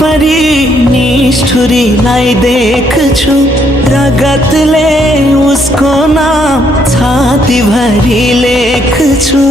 वरिपरि निष्ठुरीलाई देख्छु, रगतले उसको नाम छातीभरि लेख्छु।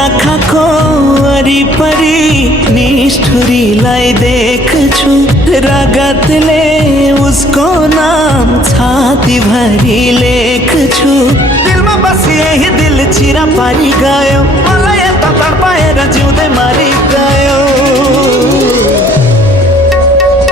आँखाको वरिपरि निष्ठुरीलाई देख्छु, रगतले उसको नाम छातीभरि लेख्छु। दिलमा बसी यही दिल चिरा पारी गयो, मलाई यता तडपाएर जिउँदै मारि गयो।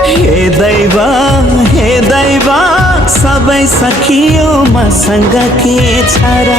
हे दैव सबै सकियो, मसँग के छ र?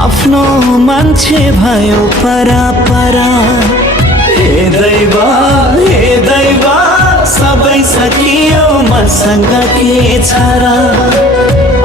आफ्नो मान्छे भयो परापरा। हे दैव सबै सकियो, मसँग के छ र?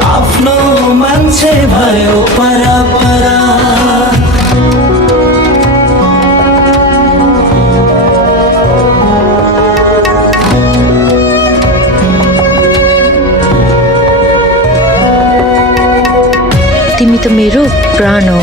आफ्नो मान्छे भयो परापरा। तिमी त मेरो प्राण हो,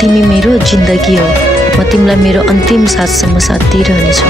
तिमी मेरो जिन्दगी हो। म तिमीलाई मेरो अन्तिम साथसम्म साथ दिइरहनेछु।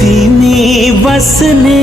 तिमी बस्ने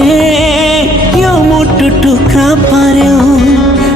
यो मुटु टुक्रा पर्यो,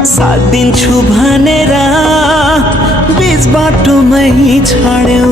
साथ दिन्छु भनेर बीच बाटोमै छाड्यो।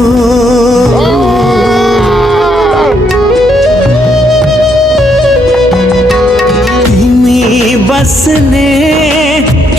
बस्ने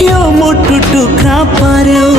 यो मुटु टुक्रा पर्यो,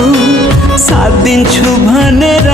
साथ दिन्छु भनेर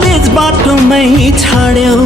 बीच बाटोमै छाड्यो।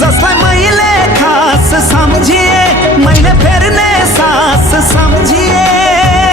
जसलाई मैले खास सम्झिए, मैले फेर्ने सास सम्झिए।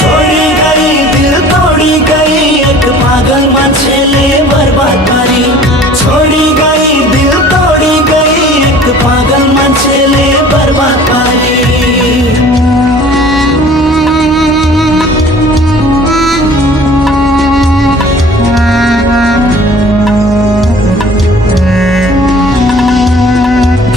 छोडी गई दिल तोडी गई, एक पागल मान्छेले बर्बाद पारी। छोडी गई दिल तोडी गई, एक पागल मान्छेले बर्बाद पारी।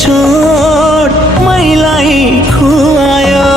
छोड मैलाई खुवायो,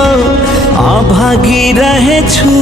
अभागिरहेछु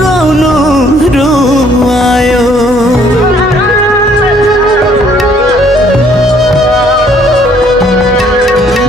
रोउनु रुवायो।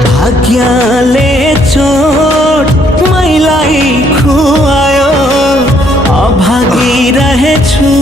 भाग्यले छोड मैलाई खुवायो, अभागिरहेछु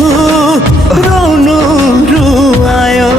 रोउनु रुवायो।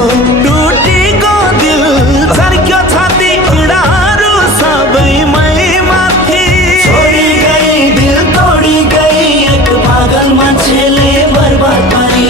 पागल मान्छेले बर्बाद पारी।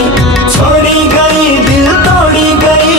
छोडी गई दिल तोडी गई,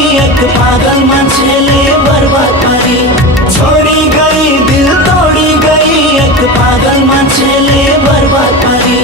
एक पागल मान्छेले बर्बाद पारी।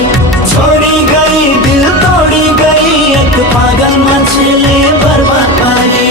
छोडी गई दिल तोडी गई, एक पागल मान्छेले बर्बाद पारी।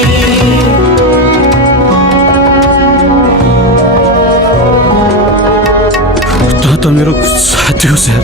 त मेरो साथी हो सर,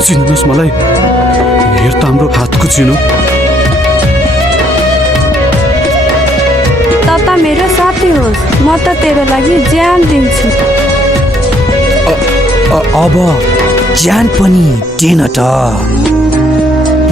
चिन्नुहोस् मलाई। हेर त हाम्रो हातको चिनो। त मेरो साथी होस्, म त तेरो लागि ज्यान दिन्छु। अब ज्यान पनि दिन त।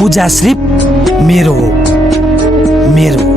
पूजा सिर्फ मेरो हो, मेरो।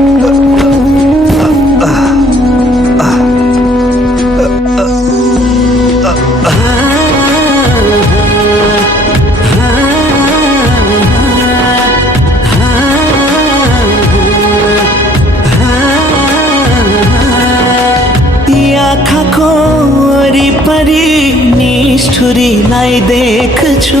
वरिपरि निष्ठुरीलाई देख्छु,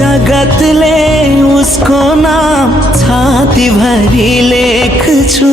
रगतले उसको नाम छातीभरि लेख्छु।